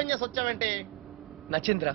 Open చేసి వచ్చావేంటి? నచ్చింద్రా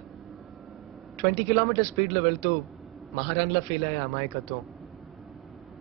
20 kilometre speed లో వెళ్తూ మహారాణ్లా ఫీల్ అయ్యే అమాయకత్వం,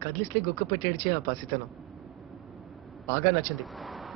కదిలిస్తే గుక్క పెట్టేడ్చే ఆ పసితనం బాగా నచ్చింది.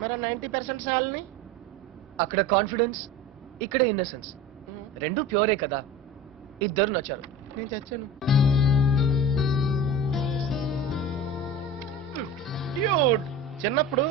మరి 90% సాల్ని అక్కడ కాన్ఫిడెన్స్, ఇక్కడ ఇన్నసెన్స్, రెండు ప్యూరే కదా. ఇద్దరు నచ్చారు. నేను చచ్చాను. డ్యూడ్, చిన్నప్పుడు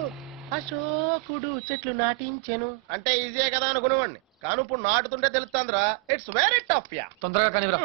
అశోకుడు చెట్లు నాటించెను అంటే ఈజీయే కదా అనుకునేవాడిని, కానీ ఇప్పుడు నాటుతుంటే తెలుస్తుందిరా, ఇట్స్ వెరీ టఫ్. యా తొందరగా కానివ్వరా,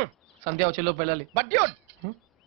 సంధ్య వచ్చేలోపు వెళ్ళాలి. బట్ డ్యూడ్,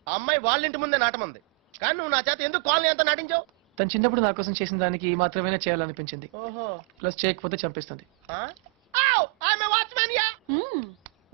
ఆ అమ్మాయి వాళ్ళ ఇంటి ముందే నాటమంది, కానీ నువ్వు నా చేత ఎందుకు కాలనీ అంతా నాటించావు? తను చిన్నప్పుడు నా కోసం చేసిన దానికి మాత్రమే చేయాలనిపించింది. ఓహో, ప్లస్ చేయకపోతే చంపేస్తుంది.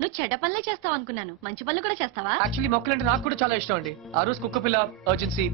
నువ్వు చెడ్డ పనులే చేస్తావు అనుకున్నాను, మంచి పనులు కూడా చేస్తావా? యాక్చువల్లీ మొక్కలంటే నాకు కూడా చాలా ఇష్టం అండి. ఆ రోజు కుక్క పిల్ల, అర్జెన్సీ,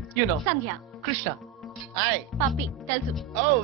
సంధ్య, కృష్ణ, పప్పి తెలుసు.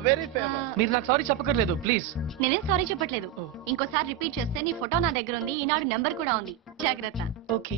Very famous. మీరు నాకు సారీ చెప్పకర్లేదు ప్లీజ్. నేనేం సారీ చెప్పట్లేదు. ఇంకోసారి రిపీట్ చేస్తే నీ ఫోటో నా దగ్గర ఉంది, ఈనాడు నెంబర్ కూడా ఉంది, జాగ్రత్త. ఓకే.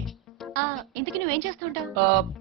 ఇంతకీ నువ్వేం చేస్తుంటావు?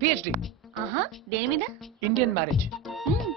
పిహెచ్డి. ఆహా, దేని మీద? Indian marriage.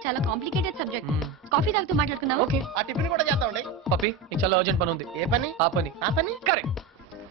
చాలా కాంప్లికేటెడ్ సబ్జెక్ట్. కాఫీ తాగుతూ మాట్లాడుకుందాం. ఓకే. ఆ టిఫిన్ కూడా చేద్దామండి. పప్పి, నీకు చాలా అర్జెంట్ పని ఉంది. ఏ పని? ఆ పని. ఆ పని correct.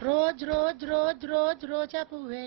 Rose rose rose rose రోజా పువ్వే.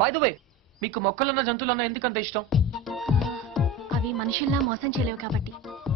బై ద వే, మీకు మొక్కలున్న జంతువులన్నా ఎందుకంత ఇష్టం? అవి మనుషుల్లా మోసం చేయలేవు కాబట్టి.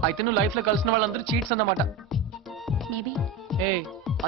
అయితే నువ్వు లైఫ్ లో కలిసిన వాళ్ళందరూ చీట్స్ అన్నమాట. మేబీ. ఏ,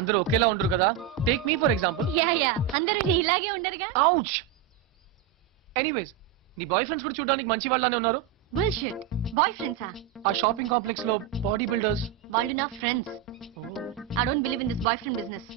అందరూ ఒకేలా ఉండరు కదా. Take me for example. Yeah అందరూ ఇలాగే ఉండరుగా. ఔచ్. ఎనీవేస్, నీ బాయ్ ఫ్రెండ్స్ కూడా చూడడానికి మంచి వాళ్ళనే ఉన్నారు. బుల్షిట్. బాయ్ ఫ్రెండ్సా? ఆ షాపింగ్ కాంప్లెక్స్ లో బాడీ బిల్డర్స్. వాళ్ళు నా friends. I don't believe in this boy friend business.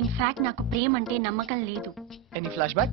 In fact నాకు ప్రేమ అంటే నమ్మకం లేదు. Any flash back?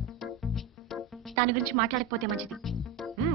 దాని గురించి మాట్లాడకపోతే మంచిది.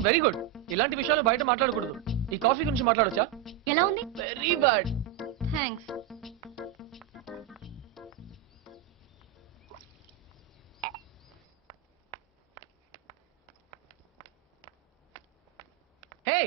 Very good. ఇలాంటి విషయాలు బయట మాట్లాడకూడదు. ఈ కాఫీ గురించి మాట్లాడొచ్చా? ఎలా ఉంది? Very bad. థ్యాంక్స్. హే,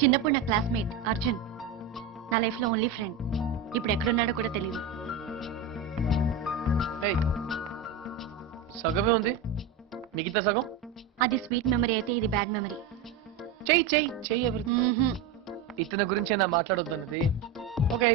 చిన్నప్పుడు నా క్లాస్మేట్ అర్జున్, నా లైఫ్ లో ఓన్లీ ఫ్రెండ్. ఇప్పుడు ఎక్కడున్నాడో కూడా తెలియదు. సగమే ఉంది, మిగతా సగం అది స్వీట్ మెమరీ అయితే ఇది బ్యాడ్ మెమరీ. చెయ్యి చెయ్యి చెయ్యి. ఎవరి ఇతని గురించే నా మాట్లాడొద్దన్నది. ఓకే.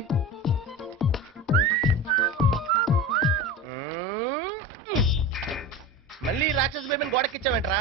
మళ్ళీ రాక్షస్ బేబీని గోడకిచ్చావేంట్రా?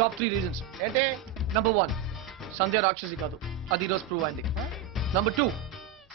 టాప్ 3 రీజన్స్ ఏంటి? నంబర్ 1, సంధ్య రాక్షసి కాదు, అది ఈరోజు ప్రూవ్ అయింది. నంబర్ 2,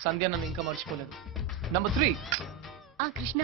సంధ్య నన్ను ఇంకా మర్చిపోలేదు. నంబర్ 3, కృష్ణ,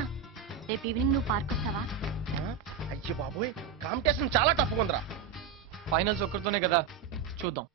రేపు ఈవినింగ్ నువ్వు పార్క్ వస్తావా? అయ్యో బాబోయ్, కాంపిటీషన్ చాలా టఫ్ ఉందిరా. ఫైనల్స్ ఒక్కరితోనే కదా, చూద్దాం.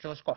చూసుకో.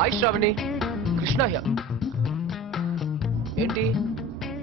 Hi Shravani, Krishna here. ఏంటి,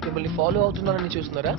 మిమ్మల్ని ఫాలో అవుతున్నారని చూస్తున్నారా?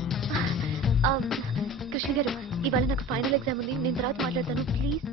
కృష్ణ గారు, ఇవాళ నాకు ఫైనల్ ఎగ్జామ్ ఉంది, నేను తర్వాత మాట్లాడతాను ప్లీజ్.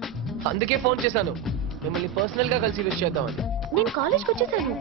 అందుకే ఫోన్ చేశాను, మిమ్మల్ని పర్సనల్ గా కలిసి విష్ చేద్దామని. నేను కాలేజ్కి వచ్చేసాను.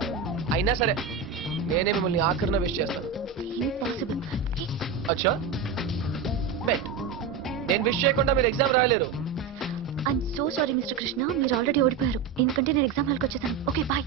అయినా సరే నేనే మిమ్మల్ని ఆఖరిన విష్ చేస్తాను. ఇంపాసిబుల్. అచ్చా, బెట్ నేను విష్ చేయకుండా మీరు ఎగ్జామ్ రాయలేరు. I'm so sorry mister Krishna, మీరు ఆల్రెడీ ఓడిపోయారు, ఎందుకంటే నేను ఎగ్జామ్ హాల్కి వచ్చేసాను. Okay bye.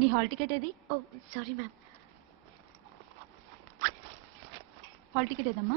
నీ హాల్ టికెట్ ఏది? Oh sorry ma'am. Hall ticket ఏదమ్మా?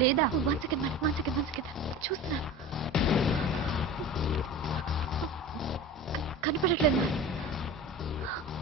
లేదా? One second ma'am, one second చూస్తున్నా. కనపడట్లేదు మ్యామ్.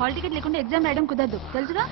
హాల్ టికెట్ లేకుండా ఎగ్జామ్ రాయడం కుదరదు, తెలుసుగా?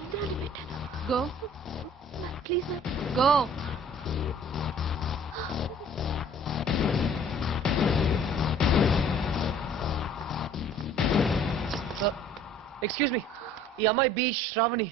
ఇందులోనే పెట్టాను. Go please ma'am, go. Excuse me, ఈ అమ్మాయి బి శ్రావణి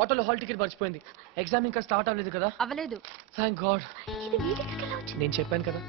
ఆటోలో హాల్ టికెట్ మర్చిపోయింది. ఎగ్జామ్ ఇంకా స్టార్ట్ అవ్వలేదు కదా? అవ్వలేదు. Thank God. ఇది మీ దగ్గరికి ఎలా వచ్చింది? నేను చెప్పాను కదా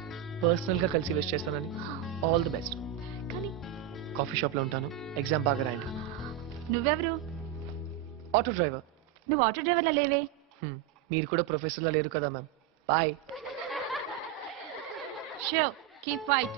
పర్సనల్ గా కలిసి విష్ చేస్తానని. All the best. కానీ కాఫీ షాప్ లో ఉంటాను, ఎగ్జామ్ బాగా రాయండి. నువ్వెవరు? Auto driver. నువ్వు ఆటో డ్రైవర్లా లేవే. మీరు కూడా ప్రొఫెసర్ లా లేరు కదా ma'am. Bye. Sure, keep fight.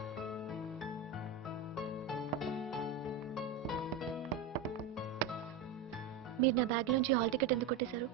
మీరు నా బ్యాగ్ నుంచి హాల్ టికెట్ ఎందుకు కొట్టేశారు?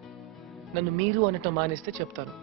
నన్ను మీరు అనటం మానేస్తే చెప్తాను.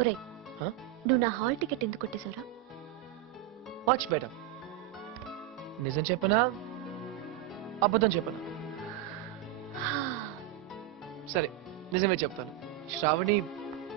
ఒరే, Huh? నువ్వు నా హాల్ టికెట్ ఎందుకు కొట్టేశారా? Much better. నిజం చెప్పనా అబద్ధం చెప్పనా? సరే, నిజమే చెప్తాను. శ్రావణి,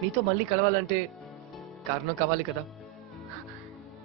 నీతో మళ్ళీ కలవాలంటే కారణం కావాలి కదా.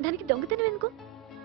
దానికి దొంగతనం ఎందుకు?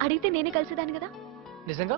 అడిగితే నేనే కలిసేదాన్ని కదా. నిజంగా?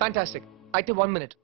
ఫ్యాంటాస్టిక్. అయితే 1 minute.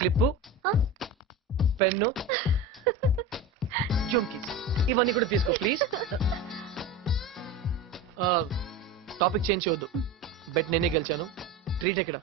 Clip, Huh? Pen, jhumkis ఇవన్నీ కూడా తీసుకో ప్లీజ్. టాపిక్ చేంజ్ చేయొద్దు. బెట్ నేనే గెలిచాను. ట్రీట్ ఎక్కడ?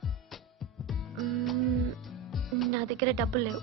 మ్మ్, నా దగ్గర డబ్బులు లేవు.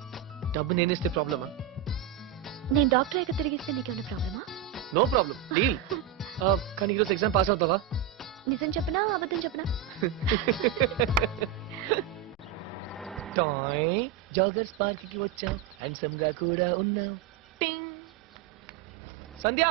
డబ్బు నేనేస్తే ప్రాబ్లమా? నేను డాక్టర్ అయ్యాక తిరిగిస్తే నీకేమైనా ప్రాబ్లమా? No problem, deal. కానీ ఈరోజు ఎగ్జామ్ పాస్ అవుతావా? నిజం చెప్పనా అబద్ధం చెప్పనా? టాయ్ జాగర్స్ పార్క్ కి వచ్చాం, హ్యాండ్సమ్ గా కూడా ఉన్నాం. టింగ్. సంధ్య,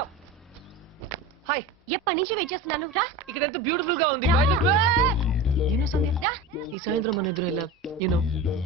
హాయ్. ఎప్పటి నుంచి వెయిట్ చేస్తున్నాను. రా ఇక్కడ ఎంత బ్యూటిఫుల్ గా ఉంది. రా. యూనో సంధ్య, రా. ఈ సాయంత్రం మన ఎదురు ఎలా you know.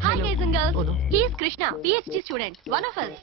Hi guys and Oh, no. Girls, he is Krishna, PhD student, one of us.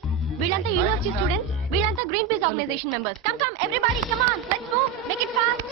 వీళ్ళంతా యూనివర్సిటీ స్టూడెంట్స్, వీళ్ళంతా Greenpeace organisation members. Come come everybody, come on, let's move, make it fast.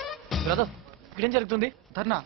Brother, ఇక్కడేం జరుగుతుంది? ధర్నా.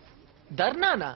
ధర్నానా?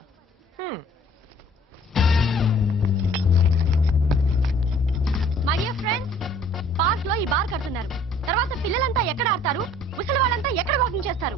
My dear friends, park లో ఈ bar కడుతున్నారు. తర్వాత పిల్లలంతా ఎక్కడ ఆడతారు, ముసలి వాళ్ళంతా ఎక్కడ వాకింగ్ చేస్తారు?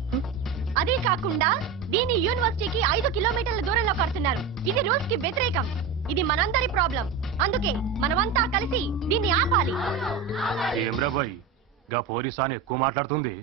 అదే కాకుండా దీని యూనివర్సిటీకి 5 కిలోమీటర్ల దూరంలో కడుతున్నారు. ఇది రూల్స్ కి వ్యతిరేకం. ఇది మనందరి ప్రాబ్లం. అందుకే మనమంతా కలిసి దీన్ని ఆపాలి. ఏమ్రా బాయ్, గా పోలీసాని ఎక్కువ మాట్లాడుతుంది.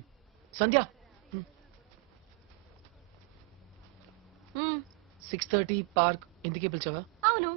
సంధ్య, మ్మ్, 6:30 పార్క్ ఎందుకే పిలిచావా? అవును.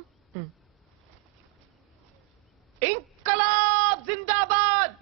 ఇంకలాబ్ జిందాబాద్.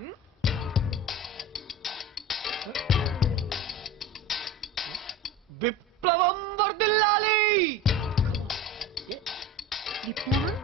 విప్లవం వర్ధిల్లాలి. విప్లవం?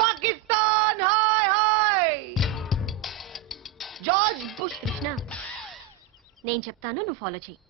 Pakistan hi hi. George bush. Krishna, నేను చెప్తాను, నువ్వు ఫాలో చెయ్యి.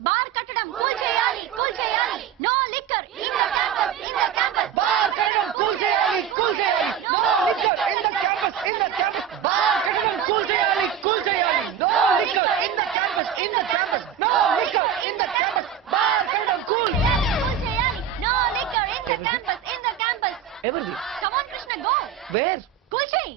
బార్ కట్టడం కూల్ చేయాలి, కూల్ చేయాలి. No liquor in the campus, in the campus. Bar కట్టడం కూల్ చేయాలి, కూల్ చేయాలి. No liquor in the campus, in the campus. Bar కట్టడం కూల్ చేయాలి, కూల్ చేయాలి. No liquor in the campus, in the campus. No liquor in the campus. Bar కట్టడం cool cool చేయాలి. No liquor in the campus, in the campus. ఎవరిది? Come on Krishna, go. Where? Cool చేయి.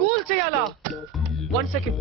Cool చేయాలా? 1 second.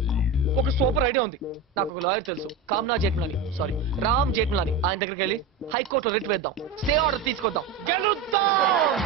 ఒక super idea ఉంది. నాకు ఒక lawyer తెలుసు, కామ్నా జేట్మలాని, సారీ రామ్ జేట్మలాని. ఆయన దగ్గరికి వెళ్ళి హైకోర్టులో రిట్ వేద్దాం, స్టే ఆర్డర్ తీసుకొద్దాం, గెలుద్దాం.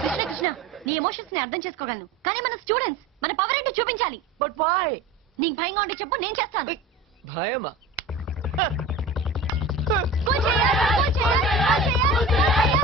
కృష్ణ కృష్ణ, నీ ఎమోషన్స్ ని అర్థం చేసుకోగలను, కానీ మన స్టూడెంట్స్, మన పవర్ ఏంటో చూపించాలి. But why? నీకు భయంగా ఉంటే చెప్పు, నేను చేస్తాను. భయమా? కూల్ చేయాలి, కూల్ చేయాలి, కూల్ చేయాలి.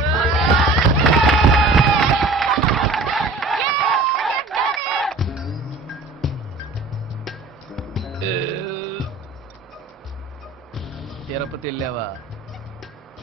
తిరుపతి వెళ్ళావా?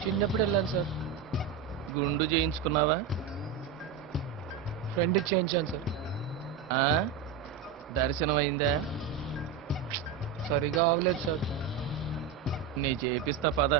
చిన్నప్పుడు వెళ్ళాను సార్. గుండు చేయించుకున్నావా? ఫ్రెండ్కి చేయించాను సార్. ఆ? దర్శనం అయిందా? సరిగా అవలేదు సార్. నీ చేపిస్తా పద.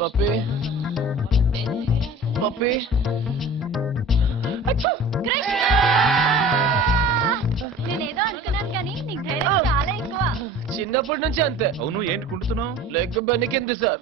పప్పి, పప్పి. కృష్ణ! నేనేదో అనుకున్నాను కానీ నీకు ధైర్యం చాలా ఎక్కువ. చిన్నప్పటి నుంచి అంతే. అవును, ఏంటి కుంటున్నావు? Leg బెనికింది sir.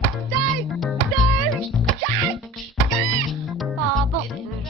పాపం,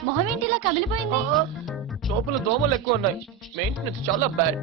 మొహం ఏంటి ఇలా కమిలిపోయింది? లోపల దోమలు ఎక్కువ ఉన్నాయి. మెయింటెనెన్స్ చాలా బ్యాడ్.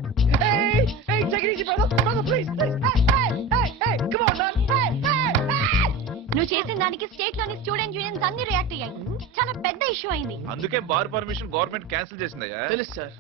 నువ్వు చేసిన దానికి స్టేట్ లోని స్టూడెంట్ యూనియన్స్ అన్ని రియాక్ట్ అయ్యాయి. చాలా పెద్ద ఇష్యూ అయింది. అందుకే బార్ పర్మిషన్ గవర్నమెంట్ క్యాన్సిల్ చేసిందయ్యా. తెలుసు సార్,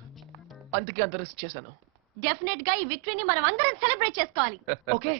అందుకే అంత రిస్క్ చేశాను. డెఫినెట్ గా ఈ విక్టరీని మనం అందరం సెలబ్రేట్ చేసుకోవాలి. Okay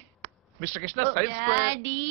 mister Krishna, science square. Daddy,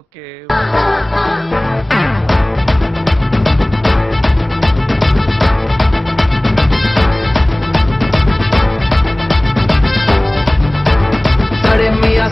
okay.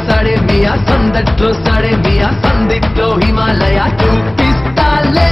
साडे मिया संदట్లో साडे मिया संदिట్లో हिमालय చూపిస్తాలే.